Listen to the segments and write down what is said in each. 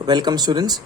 Welcome students.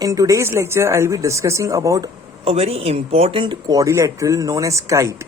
In today's lecture I'll be discussing about a very important quadrilateral known as kite.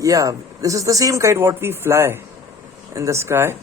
Yeah, this is the same kite what we fly in the sky,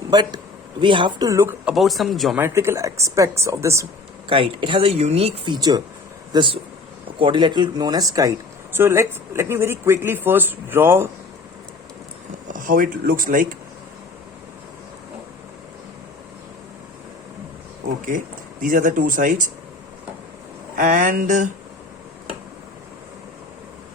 but we have to look about some geometrical aspects of this kite. It has a unique feature, this quadrilateral known as kite. So let me very quickly first draw how it looks like. Okay, these are the two sides, and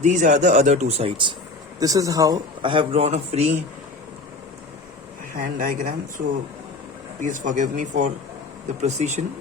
these are the other two sides. This is how I have drawn a free hand diagram, so please forgive me for the precision.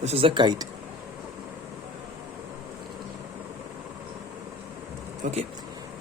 This is a kite. Okay,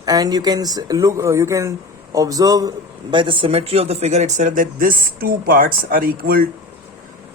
and you can you can observe by the symmetry of the figure itself that these two parts are equal.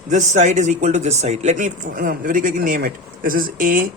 This side is equal to this side. Let me very quickly name it. This is A,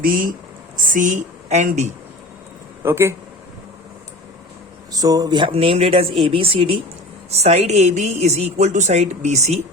B, C and D. Okay, so we have named it as ABCD. Side AB is equal to side BC.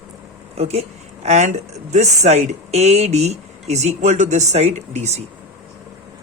Okay, and this side AD is equal to this side DC.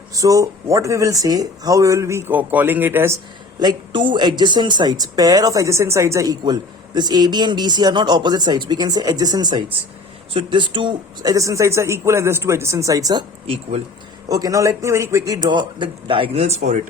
So what we will say, how we will be calling it as like two adjacent sides, pair of adjacent sides are equal. This AB and BC are not opposite sides, we can say adjacent sides. So these two adjacent sides are equal and these two adjacent sides are equal. Okay, now let me very quickly draw the diagonals for it.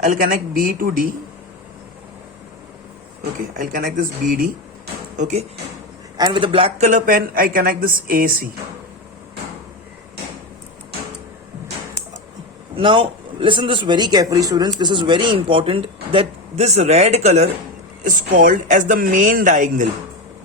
I'll connect B to D. Okay, I'll connect this BD. Okay, and with a black color pen I connect this AC. Now listen this very carefully students, this is very important that this red color is called as the main diagonal.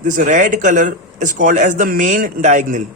This red color is called as the main diagonal.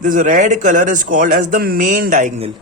This red color is called as the main diagonal.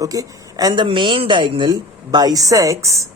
Okay, and the main diagonal bisects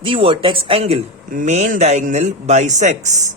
the vertex angle. Main diagonal bisects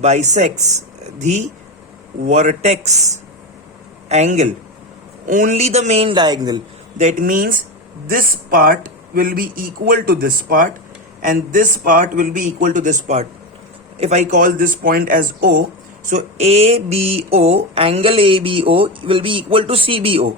the vertex angle. Only the main diagonal. That means this part will be equal to this part and this part will be equal to this part. If I call this point as O, so ABO, angle ABO will be equal to CBO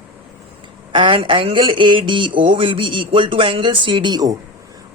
and angle ADO will be equal to angle CDO.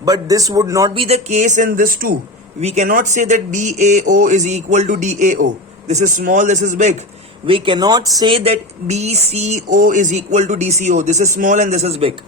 But this would not be the case in this too. We cannot say that BAO is equal to DAO. This is small, this is big. We cannot say that BCO is equal to DCO. This is small and this is big.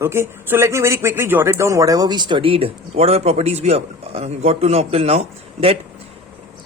Okay, so let me very quickly jot it down whatever we studied, whatever properties we have got to know up till now. That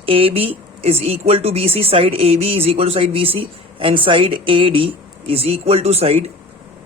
AB is equal to BC, side AB is equal to side BC and side AD is equal to side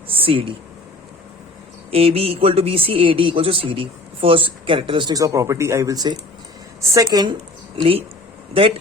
CD. AB equal to BC, AD equal to CD. First characteristics or property I will say. Secondly, that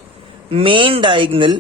main diagonal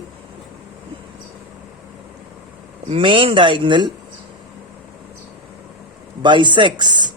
bisects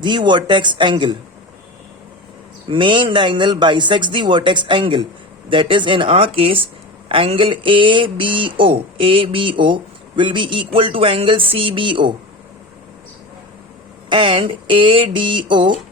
the vertex angle. Main diagonal bisects the vertex angle. That is, in our case, angle ABO will be equal to angle CBO and ADO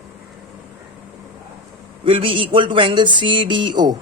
will be equal to angle CDO.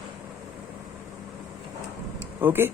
Okay,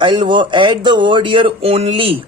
I'll add the word here only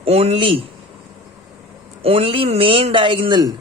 main diagonal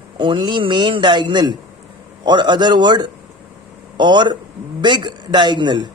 or other word or big diagonal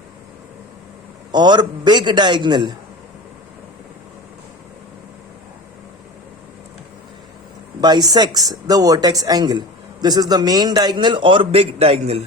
bisects the vertex angle. This is the main diagonal or big diagonal.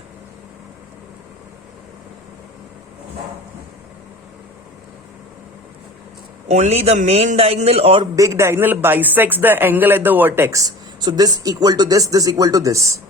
Only the main diagonal or big diagonal bisects the angle at the vertex. So this equal to this, this equal to this.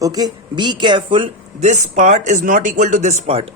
Okay, be careful, this part is not equal to this part.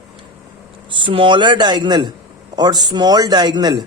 Smaller diagonal or small diagonal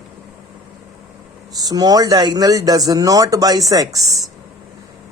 does not bisects.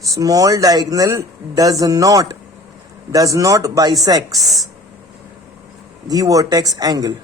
Small diagonal does not bisects the vertex angle.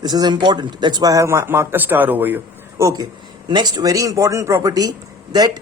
This is important. That's why I have marked a star over here. Okay. Next, very important property, that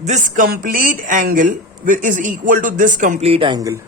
this complete angle is equal to this complete angle.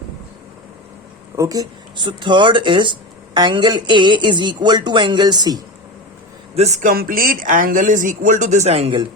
Okay. So third is angle A is equal to angle C. This complete angle is equal to this angle.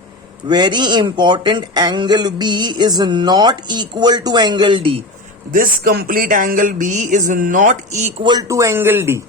Very important, angle B is not equal to angle D. This complete angle B is not equal to angle D.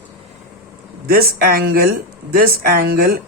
This angle,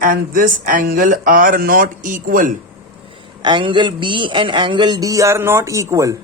and this angle are not equal. Angle B and angle D are not equal.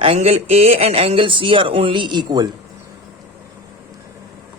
Angle A and angle C are only equal.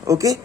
Okay.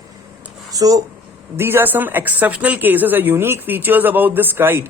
So these are some exceptional cases, or unique features about this kite,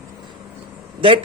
that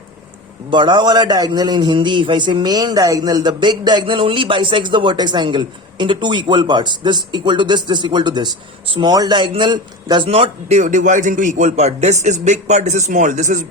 bada wala diagonal in Hindi, if I say main diagonal, the big diagonal only bisects the vertex angle into two equal parts. This equal to this equal to this. Small diagonal does not divides into equal part. This is big part, this is small. This is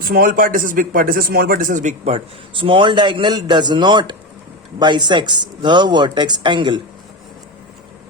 small part, this is big part. This is small part, this is big part. Small diagonal does not bisects the vertex angle.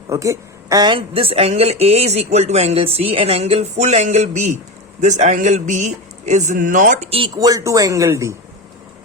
Okay. And this angle A is equal to angle C, and full angle B, this angle B is not equal to angle D.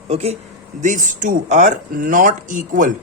Okay. These two are not equal.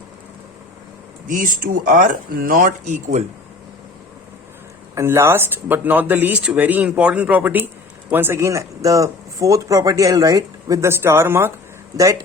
These two are not equal. And last but not the least, very important property, once again the fourth property I'll write with the star mark, that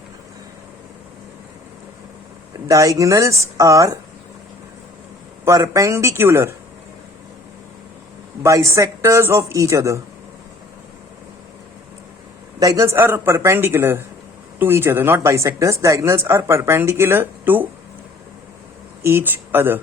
diagonals are perpendicular bisectors of each other. Diagonals are perpendicular to each other, not bisectors. Diagonals are perpendicular to each other.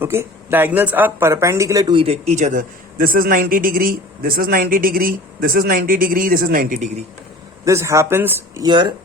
Okay. Diagonals are perpendicular to each other. This is 90 degree, this is 90 degree, this is 90 degree, this is 90 degree. This happens here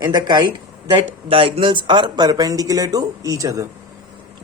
in the kite, that diagonals are perpendicular to each other.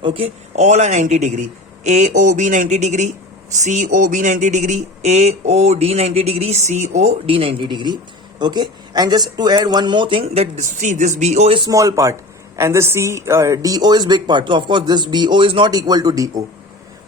Okay, all are 90 degree. AOB 90 degree, COB 90 degree, AOD 90 degree, COD 90 degree. Okay, and just to add one more thing, that see, this BO is small part and this DO is big part. So of course this BO is not equal to DO,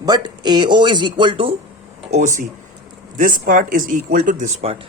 but AO is equal to OC. This part is equal to this part.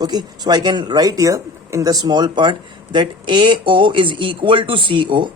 Okay, so I can write here in the small part that AO is equal to CO,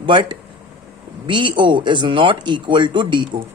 but BO is not equal to DO.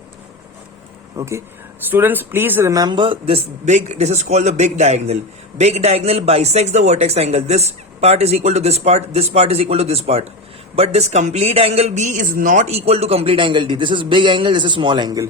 Okay, students, please remember this is called the big diagonal. Big diagonal bisects the vertex angle. This part is equal to this part is equal to this part. But this complete angle B is not equal to complete angle D. This is big angle, this is small angle.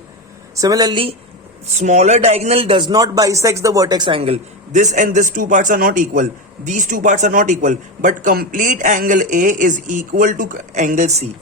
Similarly, smaller diagonal does not bisects the vertex angle. This and this two parts are not equal. These two parts are not equal. But complete angle A is equal to angle C.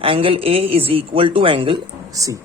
Angle A is equal to angle C.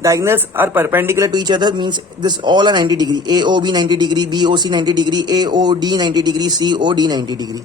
Diagonals are perpendicular to each other, means this all are 90 degree. AOB 90 degree, BOC 90 degree, AOD 90 degree, COD 90 degree.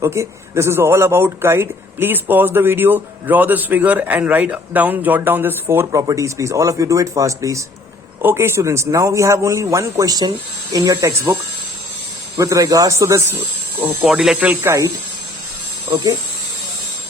Okay, this is all about kite. Please pause the video, draw this figure and jot down this 4 properties, please. All of you do it fast, please. Okay, students, now we have only one question in your textbook with regards to this quadrilateral kite. Okay,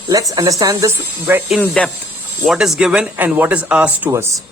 let's understand this in depth, what is given and what is asked to us.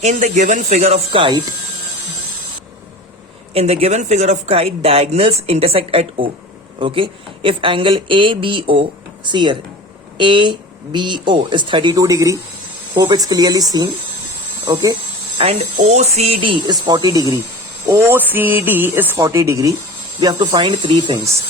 In the given figure of kite, diagonals intersect at O. Okay, if angle ABO, see here, ABO is 32 degree. Hope it's clearly seen. Okay, and OCD is 40 degree. OCD is 40 degree. We have to find 3 things.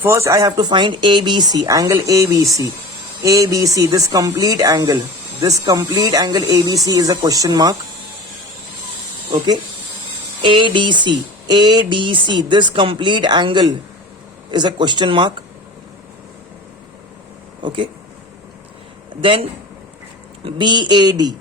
First, I have to find ABC, angle ABC. ABC, this complete angle ABC is a question mark. Okay, ADC, this complete angle is a question mark. Okay, then BAD,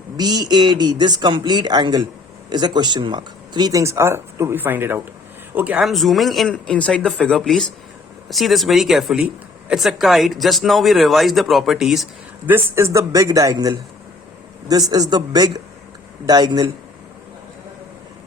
this complete angle is a question mark. 3 things are to be find it out. Okay, I'm zooming inside the figure, please. See this very carefully. It's a kite. Just now we revised the properties. This is the big diagonal.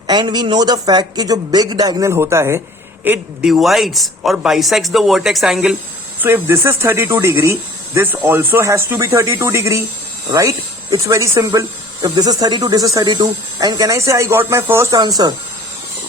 And we know the fact कि जो big diagonal होता है, it divides or bisects the vertex angle. So if this is 32 degree, this also has to be 32 degree, right? It's very simple. If this is 32, this is 32. And can I say I got my first answer?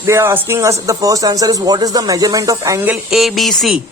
They are asking us, the first answer is what is the measurement of angle ABC?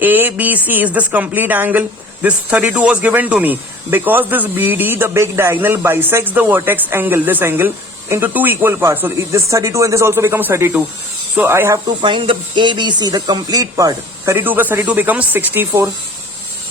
ABC is this complete angle. This 32 was given to me because this BD, the big diagonal, bisects the vertex angle, this angle, into two equal parts. So this 32 and this also becomes 32. So I have to find the ABC, the complete part. 32 plus 32 becomes 64.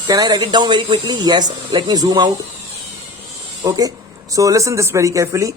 Can I write it down very quickly? Yes. Let me zoom out. Okay. So listen this very carefully.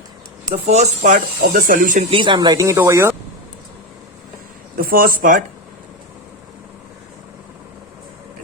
The first part of the solution, please. I'm writing it over here. The first part.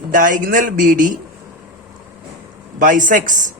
Diagonal BD bisects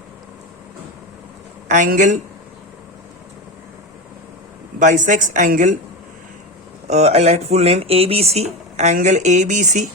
angle. I'll write full name ABC. Angle ABC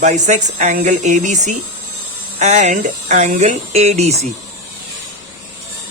bisects angle ABC and angle ADC.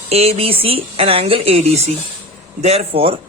ABC and angle ADC. Therefore,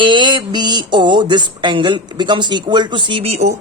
ABO, this angle becomes equal to CBO.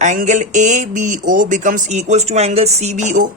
Angle ABO becomes equals to angle CBO.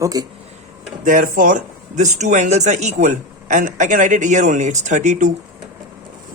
Okay. Therefore, these two angles are equal. And I can write it here only. It's 32.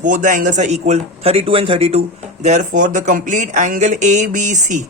Both the angles are equal. 32 and 32. Therefore, the complete angle ABC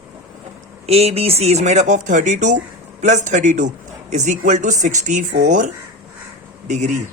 is made up of 32 plus 32 is equal to 64 degree.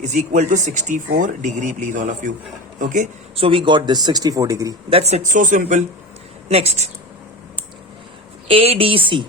Is equal to 64 degree, please, all of you. Okay. So we got this 64 degree. That's it. So simple. Next. ADC.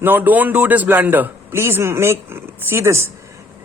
Now don't do this blunder. Please see this.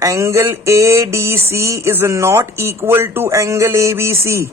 Angle ADC is not equal to angle ABC.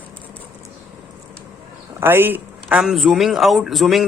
I am zooming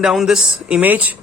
down this image.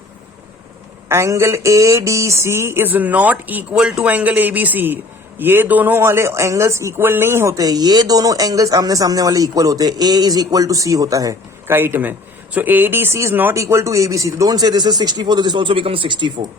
Angle ADC is not equal to angle ABC. ये दोनों वाले angles equal नहीं होते. ये दोनों angles आमने सामने वाले इक्वल होते हैं. A is equal to C होता है काइट में. So ADC is not equal to ABC. Don't say this is 64, this also becomes 64.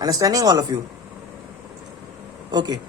Understanding, all of you? Okay.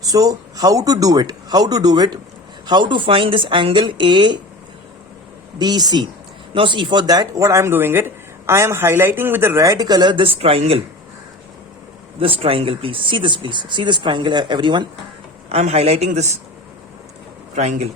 So how to do it? How to find this angle ADC? Now see, for that what I am doing it, I am highlighting with the red color this triangle. This triangle, please. See this, please. See this triangle, everyone. I am highlighting this triangle.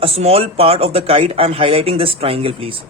A small part of the kite, I am highlighting this triangle, please.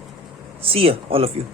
See here, all of you.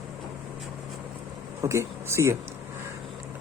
Okay, see here.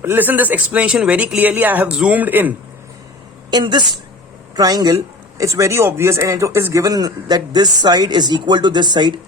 Listen this explanation very clearly. I have zoomed in. In this triangle, it's very obvious and it is given that this side is equal to this side.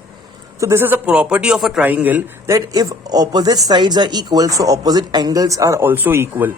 So this is a property of a triangle that if opposite sides are equal, so opposite angles are also equal.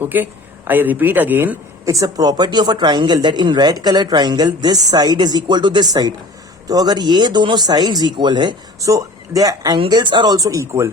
Okay, I repeat again. It's a property of a triangle that in red color triangle, this side is equal to this side. तो अगर ये दोनों sides equal है, so their angles are also equal.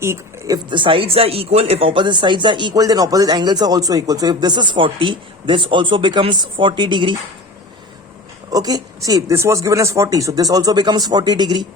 If the sides are equal, if opposite sides are equal, then opposite angles are also equal. So if this is 40, this also becomes 40 degree. Okay, see, this was given as 40, so this also becomes 40 degree.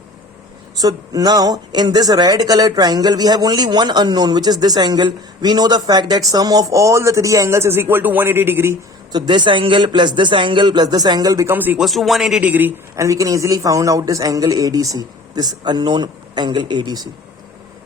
So now in this red color triangle, we have only one unknown, which is this angle. We know the fact that sum of all the three angles is equal to 180 degree. So this angle plus this angle plus this angle becomes equals to 180 degree. And we can easily find out this angle ADC, this unknown angle ADC.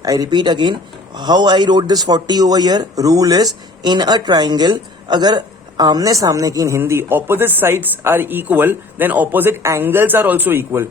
I repeat again, how I wrote this 40 over here. Rule is, in a triangle, अगर आमने सामने की in Hindi, opposite sides are equal, then opposite angles are also equal.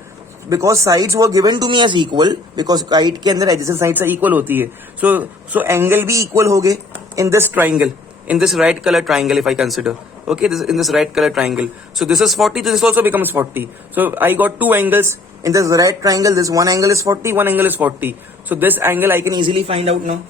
Because sides were given to me as equal, because kite के अंदर adjacent sides are equal होती है. So angle भी equal हो गए in this triangle, in this red color triangle if I consider. Okay, in this red color triangle. So this is 40, this also becomes 40. So I got two angles in this red triangle. This one angle is 40, one angle is 40. So this angle I can easily find out now.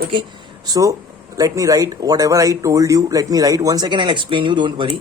Okay, so let me write whatever I told you. Let me write. 1 second, I'll explain you. Don't worry.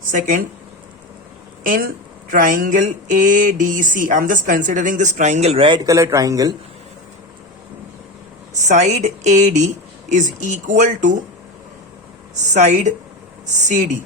Second, in triangle ADC, I'm just considering this triangle, red color triangle. Side AD is equal to side CD.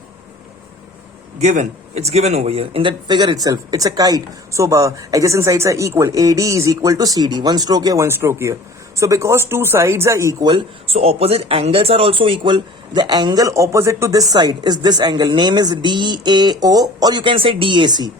Given. It's given over here in that figure itself. It's a kite. So adjacent sides are equal. AD is equal to CD. One stroke here, one stroke here. So because two sides are equal, so opposite angles are also equal. The angle opposite to this side is this angle. Name is DAO, or you can say DAC.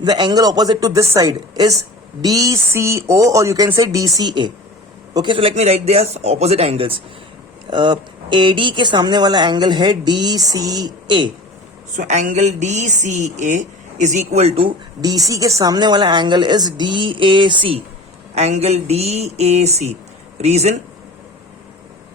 The angle opposite to this side is DCO, or you can say DCA. Okay, so let me write their opposite angles. AD के सामने वाला angle है DCA. So angle DCA is equal to DC के सामने वाला angle is DAC. Angle DAC. Reason: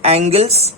angles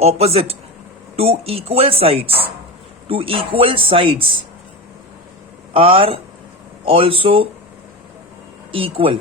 opposite to equal sides are also equal.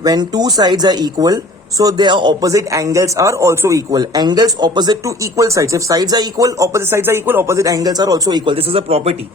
When two sides are equal, so their opposite angles are also equal. Angles opposite to equal sides. If sides are equal, opposite sides are equal, opposite angles are also equal. This is a property.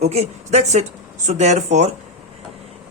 Okay, that's it. So therefore,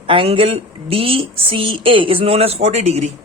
angle DCA is known as 40 degree.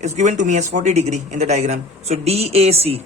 It's given to me as 40 degree in the diagram. So DAC,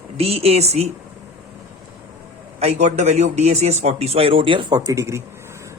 I got the value of DAC as 40. So I wrote here 40 degree.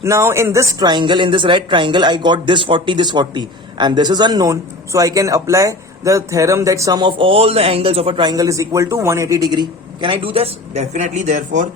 Now in this triangle, in this right triangle, I got this 40, this 40. And this is unknown. So I can apply the theorem that sum of all the angles of a triangle is equal to 180 degree. Can I do this? Definitely. Therefore,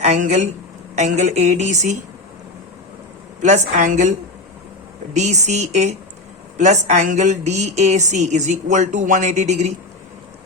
angle ADC plus angle DCA plus angle DAC is equal to 180 degree.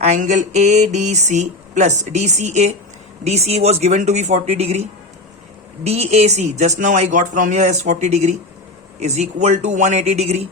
Angle ADC plus DCA. DCA was given to be 40 degree. DAC just now I got from here as 40 degree is equal to 180 degree.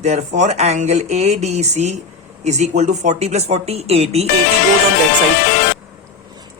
Therefore, angle ADC is equal to 40 plus 40, 80. 80 goes on that side.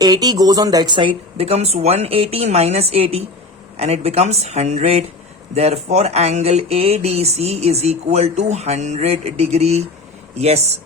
80 goes on that side, becomes 180 minus 80, and it becomes 100. Therefore, angle ADC is equal to 100 degree. Yes,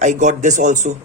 I got this also.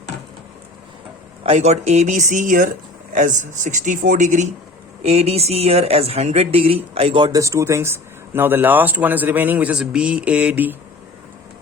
I got ABC here as 64 degree. ADC here as 100 degree. I got these two things. Now the last one is remaining, which is BAD.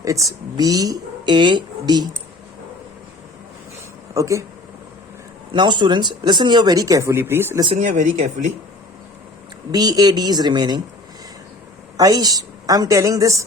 It's BAD. Okay. Now students, listen here very carefully, please. Listen here very carefully. BAD is remaining. I'm telling this,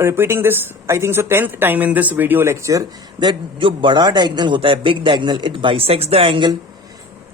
repeating this, I think so 10th time in this video lecture, that जो बड़ा diagonal होता है, big diagonal, it bisects the angle.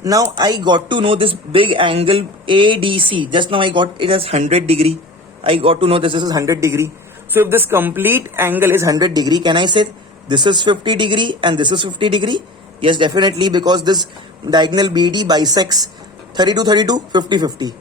Now I got to know this big angle ADC. Just now I got it as 100 degree. I got to know this is 100 degree. So if this complete angle is 100 degree, can I say this is 50 degree and this is 50 degree? Yes, definitely, because this diagonal BD bisects 32, 32, 50, 50.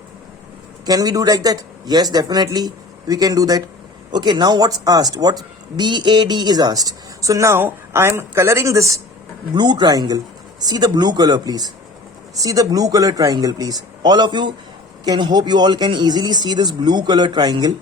Can we do like that? Yes, definitely we can do that. Okay, now what's asked? What BAD is asked. So now I am coloring this blue triangle. See the blue color, please. See the blue color triangle, please. All of you can, hope you all can easily see this blue color triangle.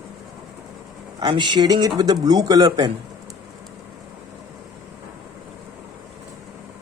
I'm shading it with the blue color pen.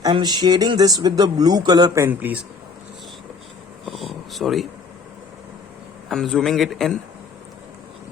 I'm shading this with the blue color pen, please. Oh, sorry. I'm zooming it in.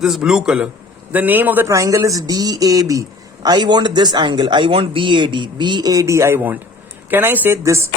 This blue color. The name of the triangle is DAB. I want this angle. I want BAD. BAD I want. Can I say this?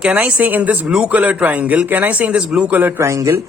Can I say in this blue color triangle? Can I say in this blue color triangle?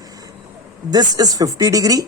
This is 50 degree.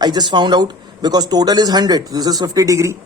I just found out, because total is 100. This is 50 degree.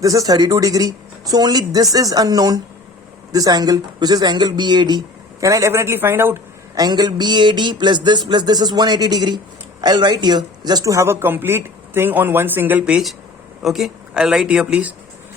This is 32 degree. So only this is unknown. This angle, which is angle BAD. Can I definitely find out? Angle BAD plus this is 180 degree. I'll write here just to have a complete thing on one single page. Okay, I'll write here, please.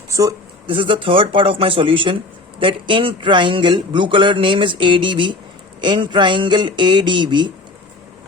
So this is the third part of my solution, that in triangle, blue color name is ADB. In triangle ADB,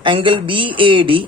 angle BAD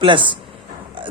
plus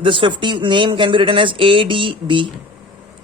this 50 name can be written as ADB.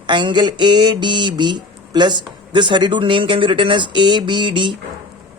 Angle ADB plus this 32 name can be written as ABD.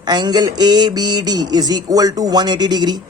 Angle ABD is equal to 180 degree.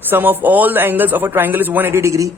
Sum of all the angles of a triangle is 180 degree.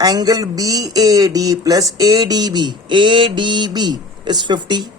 Angle BAD plus ADB. ADB is 50.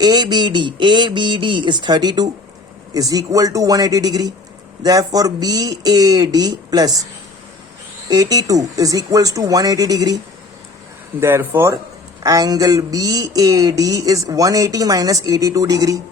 ABD is 32, is equal to 180 degree. Therefore, BAD plus 82 is equals to 180 degree. Therefore, angle BAD is 180 minus 82 degree.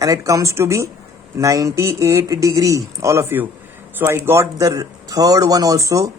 And it comes to be 98 degree. All of you. So I got the third one also.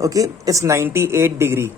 Okay, it's 98 degree.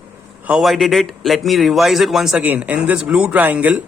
How I did it? Let me revise it once again. In this blue triangle,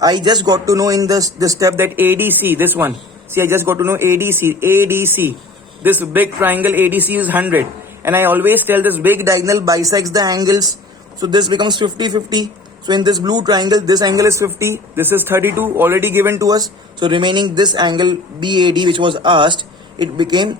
I just got to know in this step that ADC, this one. See, I just got to know ADC. This big triangle ADC is 100. And I always tell this big diagonal bisects the angles. So this becomes 50-50. So in this blue triangle, this angle is 50. This is 32 already given to us. So remaining this angle BAD which was asked, it became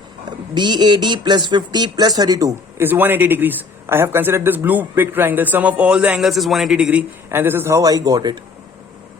BAD plus 50 plus 32 is 180 degrees. I have considered this blue big triangle. Sum of all the angles is 180 degree. And this is how I got it.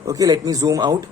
Okay, let me zoom out.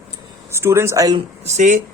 Students, I'll say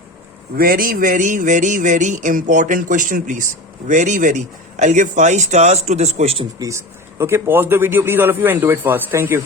very important question, please. Very. I'll give 5 stars to this question, please. Okay, pause the video, please, all of you, and do it fast. Thank you.